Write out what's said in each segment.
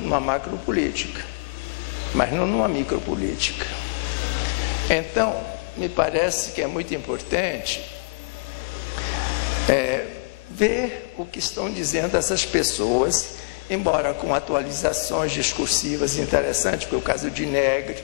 numa macropolítica, mas não numa micropolítica. Então, me parece que é muito importante ver o que estão dizendo essas pessoas, embora com atualizações discursivas interessantes, porque o caso de Negri,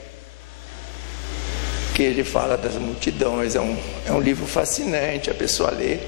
que ele fala das multidões, é um livro fascinante, a pessoa lê,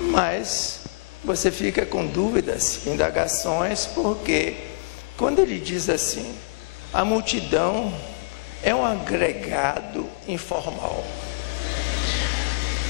mas você fica com dúvidas, indagações, porque quando ele diz assim, a multidão é um agregado informal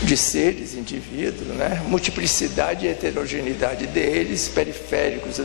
de seres, indivíduos, né? Multiplicidade e heterogeneidade deles, periféricos,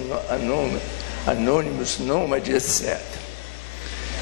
anônimos, nômades, etc.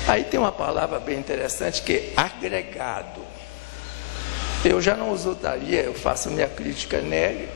Aí tem uma palavra bem interessante que é agregado. Eu já não usaria, eu faço minha crítica nele,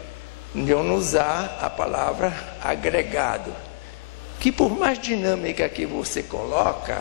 de eu não usar a palavra agregado, que por mais dinâmica que você coloca,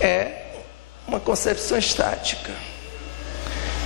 é uma concepção estática.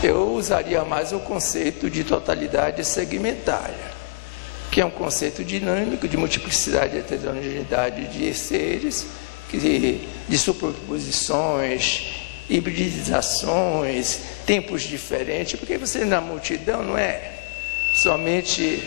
Eu usaria mais o conceito de totalidade segmentária, que é um conceito dinâmico de multiplicidade e heterogeneidade de seres, de superposições, hibridizações, tempos diferentes, porque você na multidão não é somente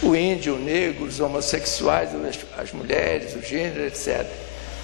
o índio, o negro, os homossexuais, as mulheres, o gênero, etc.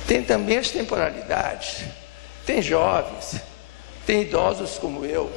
Tem também as temporalidades, tem jovens, tem idosos como eu.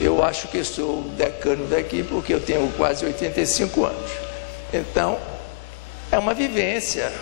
Eu acho que eu sou o decano daqui porque eu tenho quase 85 anos. Então, é uma vivência.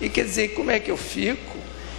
E quer dizer, como é que eu fico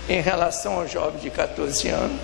em relação ao jovem de 14 anos,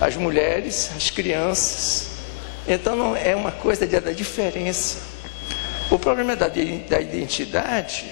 as mulheres, as crianças? Então, não é uma coisa da diferença. O problema da identidade,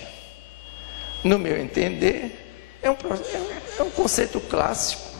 no meu entender, é um conceito clássico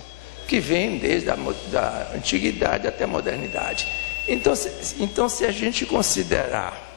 que vem desde a antiguidade até a modernidade. Então, se a gente considerar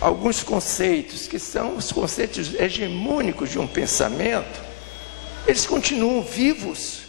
alguns conceitos que são os conceitos hegemônicos de um pensamento, eles continuam vivos,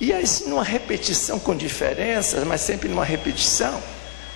e aí numa repetição com diferenças, mas sempre numa repetição,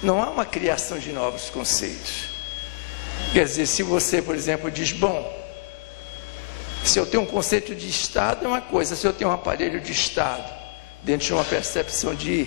não há uma criação de novos conceitos. Quer dizer, se você, por exemplo, diz, bom, se eu tenho um conceito de Estado é uma coisa, se eu tenho um aparelho de Estado, dentro de uma percepção de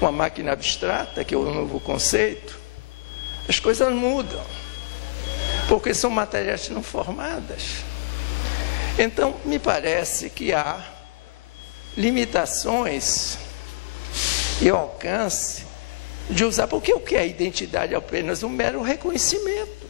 uma máquina abstrata, que é o novo conceito, as coisas mudam, porque são matérias não formadas. Então, me parece que há limitações e alcance de usar, porque o que é a identidade é apenas um mero reconhecimento.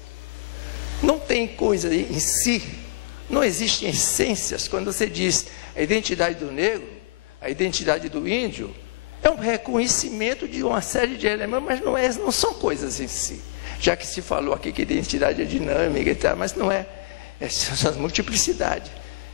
Não tem coisa em si, não existem essências. Quando você diz a identidade do negro, a identidade do índio, é um reconhecimento de uma série de elementos, mas não são coisas em si. Já que se falou aqui que a identidade é dinâmica e tal, mas não é, são as multiplicidades.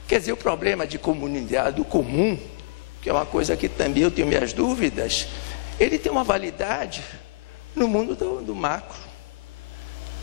Quer dizer, o problema de comunidade, do comum, que é uma coisa que também eu tenho minhas dúvidas, ele tem uma validade no mundo do macro.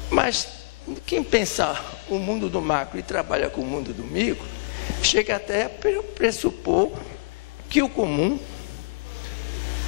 Mas quem pensa o mundo do macro e trabalha com o mundo do micro, chega até a pressupor que o comum,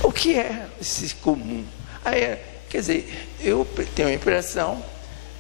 o que é esse comum? Aí, quer dizer, eu tenho a impressão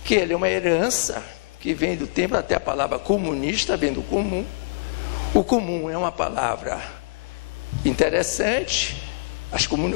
que ele é uma herança que vem do tempo, até a palavra comunista vem do comum. O comum é uma palavra interessante,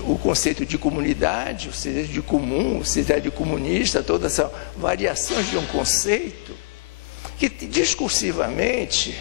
o conceito de comunidade, o conceito de comum, o conceito de comunista, toda essa variação de um conceito, que discursivamente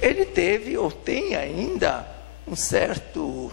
ele teve ou tem ainda um certo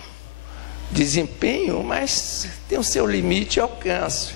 desempenho, mas tem o seu limite e alcance.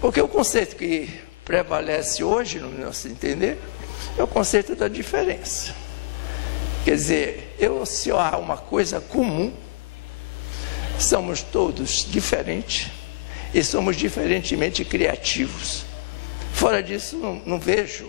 Porque o conceito que prevalece hoje, no nosso entender, é o conceito da diferença. Quer dizer, se há uma coisa comum, somos todos diferentes e somos diferentemente criativos. Fora disso, não vejo.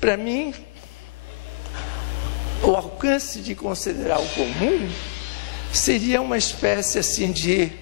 Para mim, o alcance de considerar o comum seria uma espécie assim de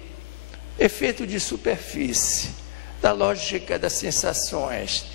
efeito de superfície, da lógica das sensações,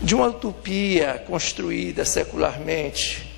de uma utopia construída secularmente.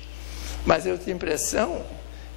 Mas eu tenho a impressão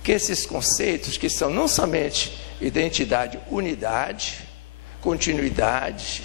que esses conceitos, que são não somente identidade, unidade, continuidade,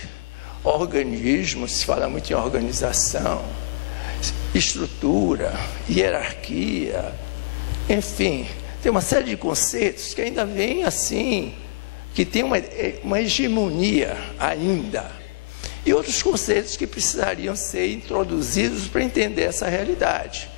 organismo, se fala muito em organização, estrutura, hierarquia, enfim, tem uma série de conceitos que ainda vêm assim, que tem uma hegemonia ainda, e outros conceitos que precisariam ser introduzidos para entender essa realidade.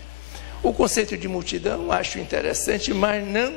O conceito de multidão eu acho interessante, mas não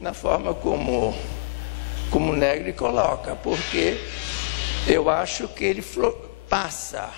na forma como Negri coloca, porque eu acho que ele passa,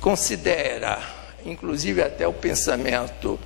considera, inclusive até o pensamento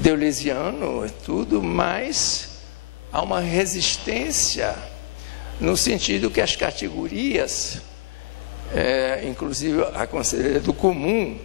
deleuziano, tudo, mas há uma resistência no sentido que as categorias, inclusive a consideração do comum,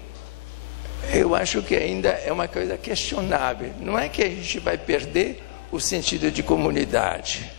eu acho que ainda é uma coisa questionável. Não é que a gente vai perder o sentido de comunidade,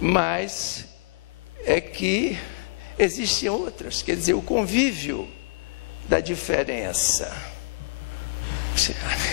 mas é que existem outras, quer dizer, o convívio da diferença.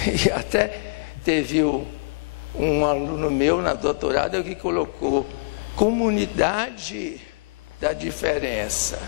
E até teve um aluno meu na doutorado que colocou comunidade da diferença.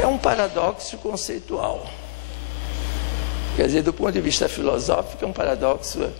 É um paradoxo conceitual. Quer dizer, do ponto de vista filosófico, é um paradoxo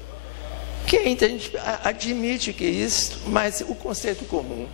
que ainda a gente admite que isso, mas o conceito comum,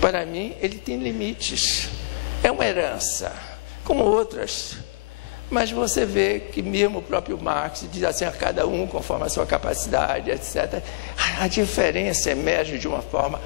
para mim, ele tem limites. É uma herança, como outras. Mas você vê que mesmo o próprio Marx diz assim, a cada um conforme a sua capacidade, etc. A diferença emerge de uma forma...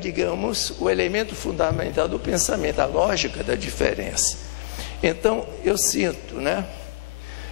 digamos, o elemento fundamental do pensamento, a lógica da diferença. Então, eu sinto, né?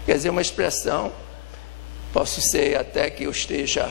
Quer dizer, uma expressão, posso ser até que eu esteja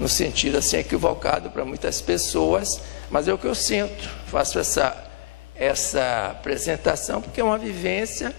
no sentido assim equivocado para muitas pessoas, mas é o que eu sinto. Faço essa apresentação porque é uma vivência,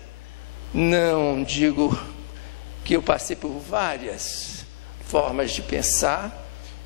não digo que eu passei por várias formas de pensar,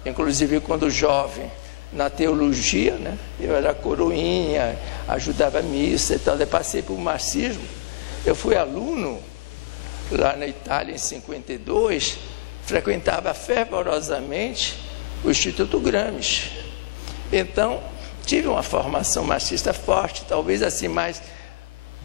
inclusive quando jovem, na teologia, né? Eu era coroinha, ajudava a missa e tal, eu passei por marxismo. Eu fui aluno lá na Itália em 52, frequentava fervorosamente o Instituto Gramsci. Então, tive uma formação marxista forte, talvez assim, mais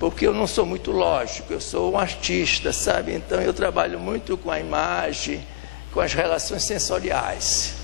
porque eu não sou muito lógico, eu sou um artista, sabe? Então, eu trabalho muito com a imagem, com as relações sensoriais.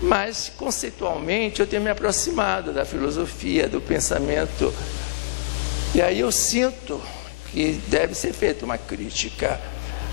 Mas, conceitualmente, eu tenho me aproximado da filosofia, do pensamento. E aí eu sinto que deve ser feita uma crítica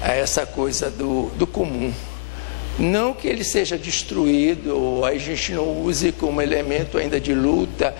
a essa coisa do comum. Não que ele seja destruído, ou a gente não use como elemento ainda de luta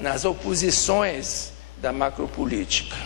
nas oposições da macropolítica.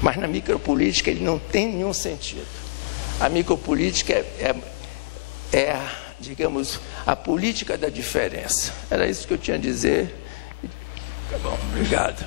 Mas na micropolítica ele não tem nenhum sentido. A micropolítica digamos, a política da diferença. Era isso que eu tinha a dizer. Tá bom, obrigado.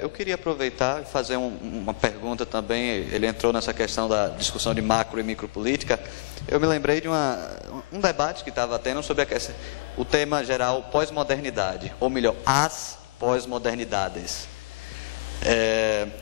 Eu queria aproveitar e fazer uma pergunta também. Ele entrou nessa questão da discussão de macro e micropolítica. Eu me lembrei de um debate que estava tendo sobre o tema geral pós-modernidade, ou melhor, as pós-modernidades.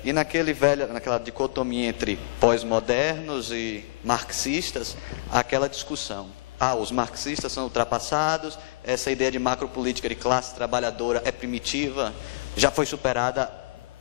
E naquela dicotomia entre pós-modernos e marxistas, aquela discussão. Os marxistas são ultrapassados, essa ideia de macropolítica de classe trabalhadora é primitiva, já foi superada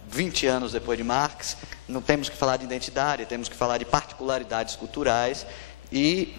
20 anos depois de Marx, não temos que falar de identidade, temos que falar de particularidades culturais, e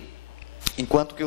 enquanto que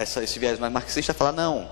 esse viés mais marxista fala, não,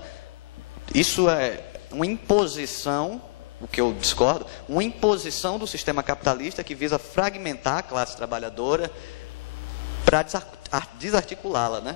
isso é uma imposição, o que eu discordo, uma imposição do sistema capitalista que visa fragmentar a classe trabalhadora para desarticulá-la, né?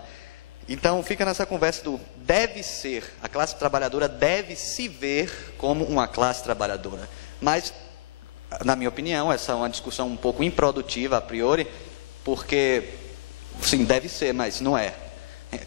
Então, fica nessa conversa do deve ser, a classe trabalhadora deve se ver como uma classe trabalhadora. Mas, na minha opinião, essa é uma discussão um pouco improdutiva a priori, porque, sim, deve ser, mas não é.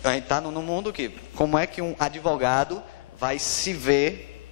A gente está num mundo que, como é que um advogado vai se ver,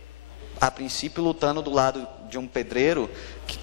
a princípio, lutando do lado de um pedreiro,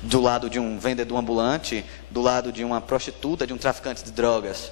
do lado de um vendedor ambulante, do lado de uma prostituta, de um traficante de drogas?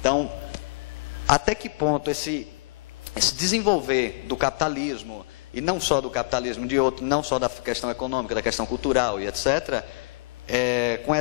Então, até que ponto esse desenvolver do capitalismo, e não só do capitalismo, de outro, não só da questão econômica, da questão cultural e etc., com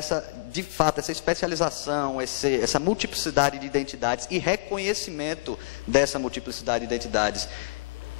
de fato, essa especialização, essa multiplicidade de identidades e reconhecimento dessa multiplicidade de identidades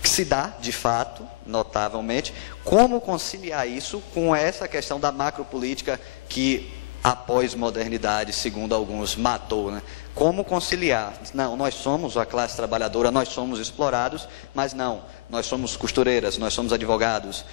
que se dá, de fato, notavelmente, como conciliar isso com essa questão da macropolítica que a pós-modernidade, segundo alguns, matou, né? Como conciliar? Não, nós somos a classe trabalhadora, nós somos explorados, mas não, nós somos costureiras, nós somos advogados,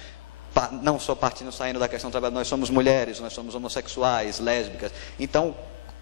não só saindo da questão do trabalho, nós somos mulheres, nós somos homossexuais, lésbicas. Então,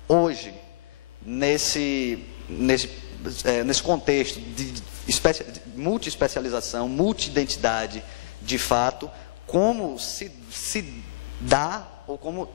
hoje, nesse contexto de multi-especialização, multi-identidade, de fato, como se dá, ou como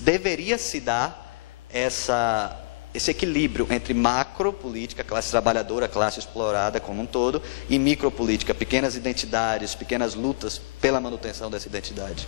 deveria se dar esse equilíbrio entre macropolítica, classe trabalhadora, classe explorada como um todo, e micropolítica, pequenas identidades, pequenas lutas pela manutenção dessa identidade.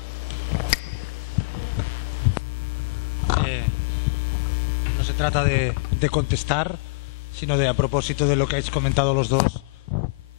No se trata de contestar, sino de, a propósito de lo que habéis comentado los dos,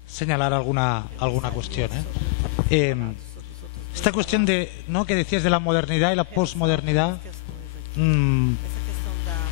señalar alguna cuestión. Esta cuestión ¿no?, que decías de la modernidad y la posmodernidad,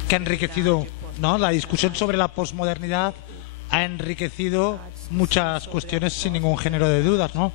que ha enriquecido, ¿no?, la discusión sobre la posmodernidad ha enriquecido muchas cuestiones sin ningún género de dudas, ¿no?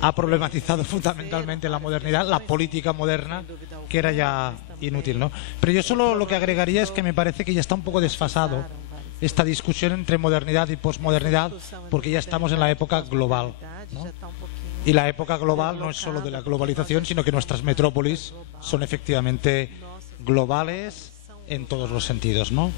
Ha problematizado fundamentalmente la modernidad, la política moderna, que era ya inútil, ¿no? Pero yo solo lo que agregaría es que me parece que ya está un poco desfasado esta discusión entre modernidad y posmodernidad, porque ya estamos en la época global, ¿no? Y la época global no es solo de la globalización, sino que nuestras metrópolis son efectivamente globales en todos los sentidos, ¿no?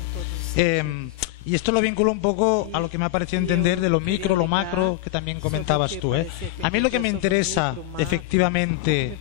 Y esto lo vinculo un poco a lo que me ha parecido entender de lo micro, lo macro, que también comentabas tú, ¿eh? A mí lo que me interesa efectivamente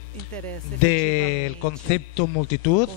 del concepto multitud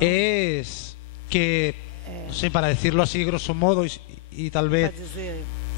es que, no sé, para decirlo así grosso modo y tal vez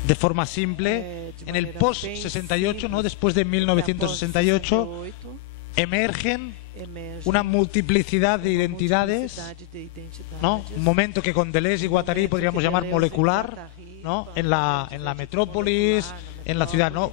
de forma simple, en el post-68, ¿no?, después de 1968, emergen una multiplicidad de identidades, ¿no? Un momento que con Deleuze y Guattari podríamos llamar molecular, ¿no?, en la metrópolis, en la ciudad, ¿no?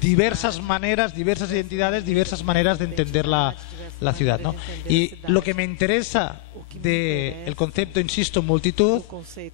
Diversas maneras, diversas identidades, diversas maneras de entender la ciudad, ¿no? Y lo que me interesa del concepto, insisto, multitud,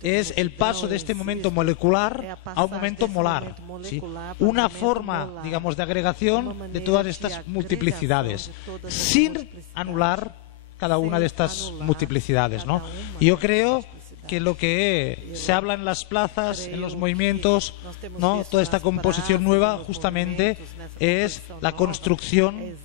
es el paso de este momento molecular a un momento molar, ¿sí? Una forma, digamos, de agregación de todas estas multiplicidades, sin anular cada una de estas multiplicidades, ¿no? Y yo creo que lo que se habla en las plazas, en los movimientos, ¿no?, toda esta composición nueva, justamente es la construcción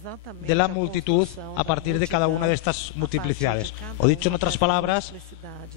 de la multitud a partir de cada una de estas multiplicidades. O dicho en otras palabras,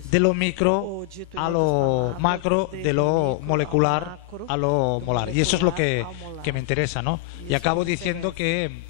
de lo micro a lo macro, de lo molecular a lo molar. Y eso es lo que me interesa, ¿no? Y acabo diciendo que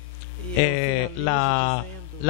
la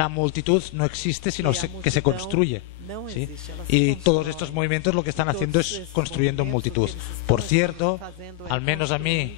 multitud no existe, sino que se construye, ¿sí? Y todos estos movimientos lo que están haciendo es construyendo multitud. Por cierto, al menos a mí,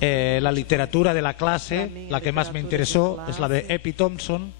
la literatura de la clase, la que más me interesó es la de Eppie Thompson,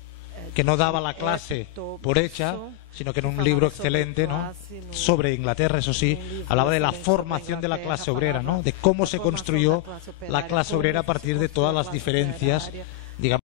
que no daba la clase por hecha, sino que en un libro excelente, ¿no?, sobre Inglaterra, eso sí, hablaba de la formación de la clase obrera, ¿no?, de cómo se construyó la clase obrera a partir de todas las diferencias, digamos,